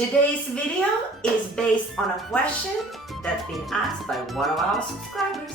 Today's video is based on a question that's been asked by one of our subscribers.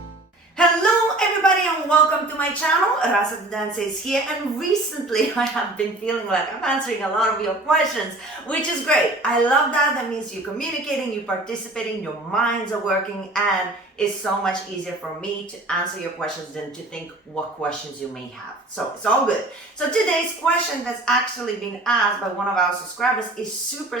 Hello everybody and welcome to my channel. Rasa the Dancer is here, and recently I have been feeling like I'm answering a lot of your questions, which is great. I love that. That means you're communicating, you're participating, your minds are working, and it's so much easier for me to answer your questions than to think what questions you may have. So it's all good. So today's question that's actually been asked by one of our subscribers is super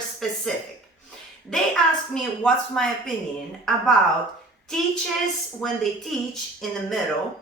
specific. They asked me what's my opinion about teachers when they teach in the middle,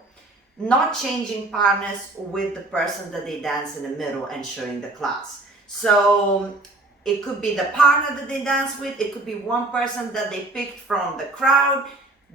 not changing partners with the person that they dance in the middle and showing the class. So it could be the partner that they dance with, it could be one person that they picked from the crowd.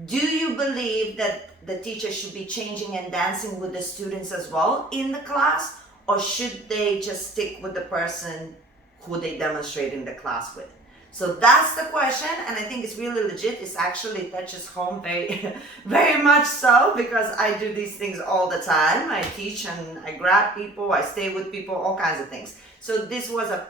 Do you believe that the teacher should be changing and dancing with the students as well in the class, or should they just stick with the person who they demonstrate in the class with? So that's the question, and I think it's really legit. It actually touches home very, very much so, because I do these things all the time. I teach and I grab people, I stay with people, all kinds of things. So this was a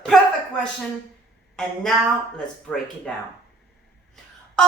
perfect question, and now let's break it down.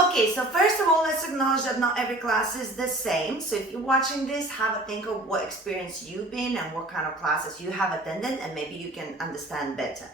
Okay, so first of all, let's acknowledge that not every class is the same. So if you're watching this, have a think of what experience you've been and what kind of classes you have attended, and maybe you can understand better.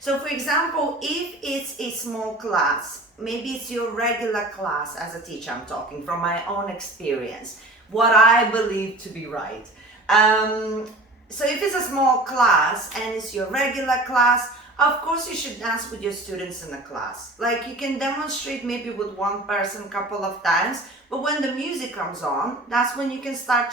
So for example, if it's a small class, maybe it's your regular class as a teacher, I'm talking from my own experience, what I believe to be right. So if it's a small class and it's your regular class, of course you should dance with your students in the class. Like, you can demonstrate maybe with one person a couple of times, but when the music comes on, that's when you can start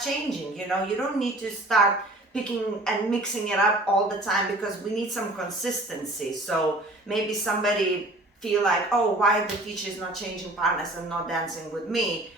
changing. You know, you don't need to start picking and mixing it up all the time, because we need some consistency. So maybe somebody feel like, oh, why the teacher is not changing partners and not dancing with me?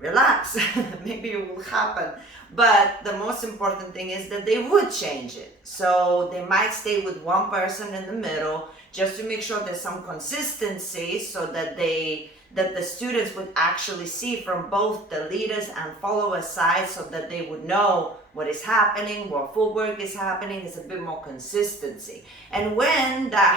Relax, maybe it will happen. But the most important thing is that they would change it. So they might stay with one person in the middle just to make sure there's some consistency, so that the students would actually see from both the leaders and followers side, so that they would know what is happening, what footwork is happening. There's a bit more consistency. And when that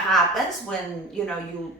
happens, when you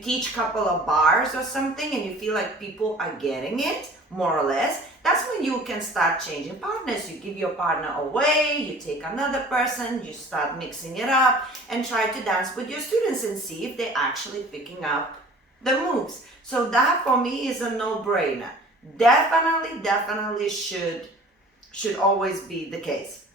teach a couple of bars or something and you feel like people are getting it, more or less, that's when you can start changing partners. You give your partner away, you take another person, you start mixing it up and try to dance with your students and see if they're actually picking up the moves. So that for me is a no-brainer. Definitely should always be the case.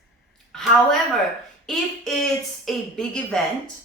However, if it's a big event,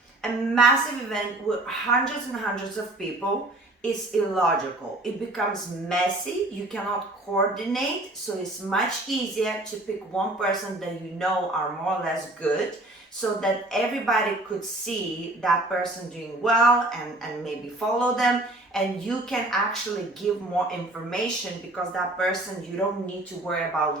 a massive event with hundreds and hundreds of people, is illogical. It becomes messy, you cannot coordinate, so it's much easier to pick one person that you know are more or less good, so that everybody could see that person doing well and maybe follow them, and you can actually give more information, because that person, you don't need to worry about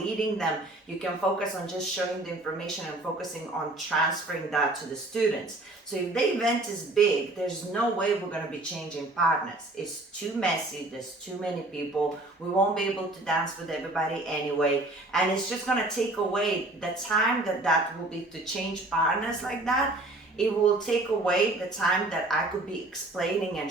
leading them. You can focus on just showing the information and focusing on transferring that to the students. So if the event is big, there's no way we're going to be changing partners. It's too messy, there's too many people, we won't be able to dance with everybody anyway, and it's just going to take away the time that will be to change partners like that. It will take away the time that I could be explaining and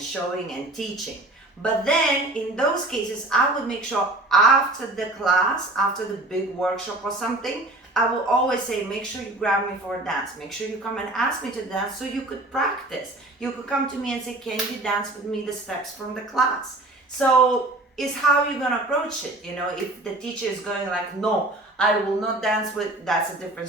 showing and teaching. But then in those cases, I would make sure after the class, after the big workshop or something, I will always say, make sure you grab me for a dance. Make sure you come and ask me to dance so you could practice. You could come to me and say, can you dance with me the steps from the class? So it's how you're going to approach it. You know, if the teacher is going like, no, I will not dance with, that's a different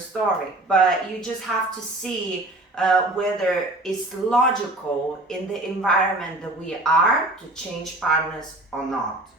story. But you just have to see whether it's logical in the environment that we are to change partners or not.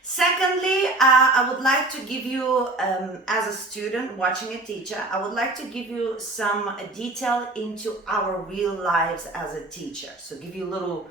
Secondly, I would like to give you, as a student watching a teacher, I would like to give you some detail into our real lives as a teacher. So give you little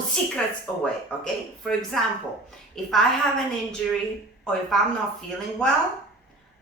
secrets away, okay? For example, if I have an injury or if I'm not feeling well,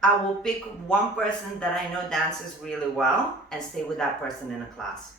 I will pick one person that I know dances really well and stay with that person in a class.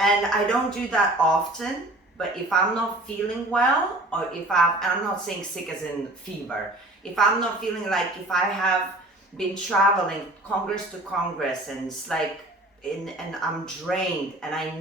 And I don't do that often, But if I'm not feeling well, or if I'm not saying sick as in fever, if I'm not feeling like, if I have been traveling congress to congress and it's like, and I'm drained and I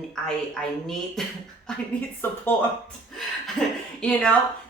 need I need support,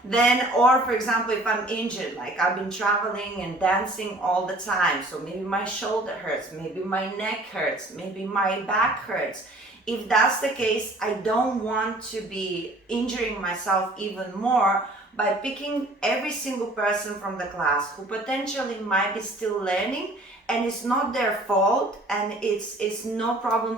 then, or for example, if I'm injured, like I've been traveling and dancing all the time, so maybe my shoulder hurts, maybe my neck hurts, maybe my back hurts. If that's the case, I don't want to be injuring myself even more by picking every single person from the class who potentially might be still learning, and it's not their fault, and it's no problem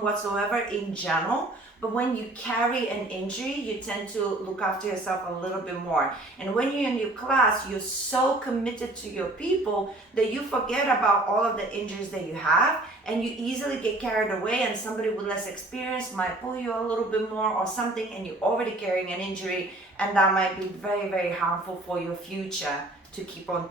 whatsoever in general. But when you carry an injury, you tend to look after yourself a little bit more. And when you're in your class, you're so committed to your people that you forget about all of the injuries that you have, and you easily get carried away, and somebody with less experience might pull you a little bit more or something, and you're already carrying an injury, and that might be very, very harmful for your future to keep on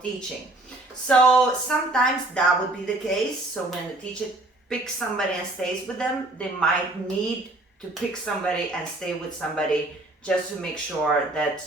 teaching. So sometimes that would be the case. So when the teacher picks somebody and stays with them, they might need to pick somebody and stay with somebody just to make sure that,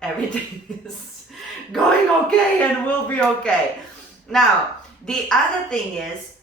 everything is going okay and will be okay. Now, the other thing is,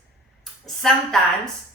sometimes,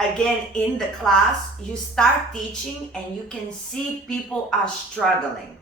again, in the class, you start teaching and you can see people are struggling.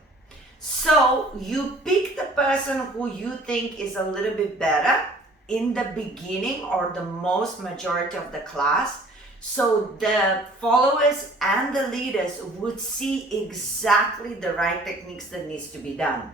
So you pick the person who you think is a little bit better in the beginning or the most majority of the class, so the followers and the leaders would see exactly the right techniques that needs to be done.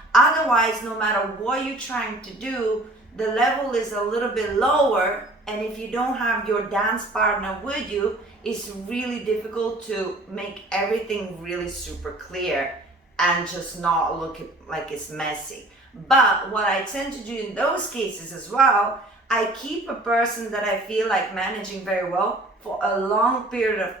Otherwise, no matter what you're trying to do, the level is a little bit lower, and if you don't have your dance partner with you, it's really difficult to make everything really super clear and just not look like it's messy. But what I tend to do in those cases as well, I keep a person that I feel like managing very well for a long period of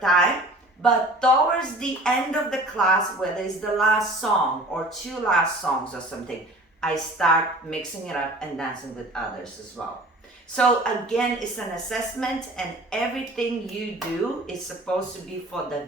time, but towards the end of the class, whether it's the last song or two last songs or something, I start mixing it up and dancing with others as well. So again, it's an assessment, and everything you do is supposed to be for the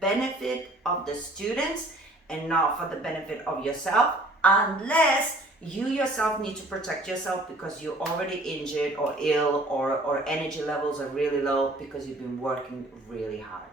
benefit of the students and not for the benefit of yourself, unless you yourself need to protect yourself because you're already injured or ill, or energy levels are really low because you've been working really hard.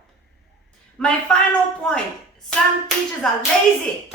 My final point, some teachers are lazy.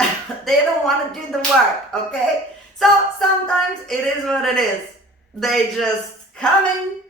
They don't want to do the work, okay? So sometimes it is what it is. They just come in,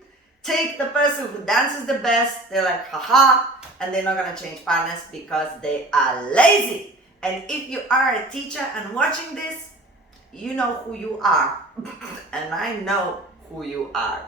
take the person who dances the best, they're like, haha, and they're not gonna change partners because they are lazy. And if you are a teacher and watching this, you know who you are. And I know who you are.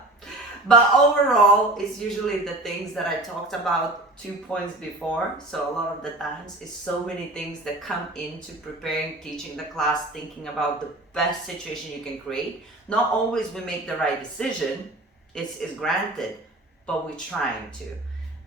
But overall, it's usually the things that I talked about 2 points before. So a lot of the times it's so many things that come into preparing, teaching the class, thinking about the best situation you can create. Not always we make the right decision, it's granted, but we're trying to.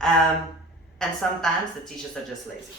And sometimes the teachers are just lazy.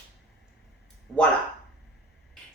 Voila.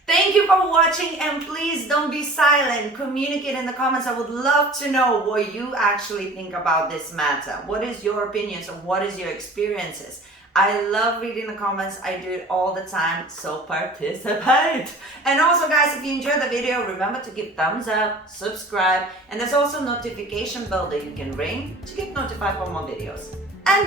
Thank you for watching, and please don't be silent. Communicate in the comments. I would love to know what you actually think about this matter. What is your opinions, or what is your experiences? I love reading the comments. I do it all the time, so participate. And also, guys, if you enjoyed the video, remember to give thumbs up, subscribe, and there's also a notification bell that you can ring to get notified for more videos. And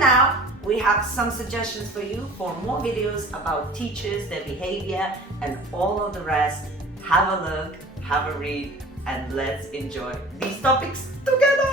now we have some suggestions for you for more videos about teachers, their behavior, and all of the rest. Have a look, have a read, and let's enjoy these topics together.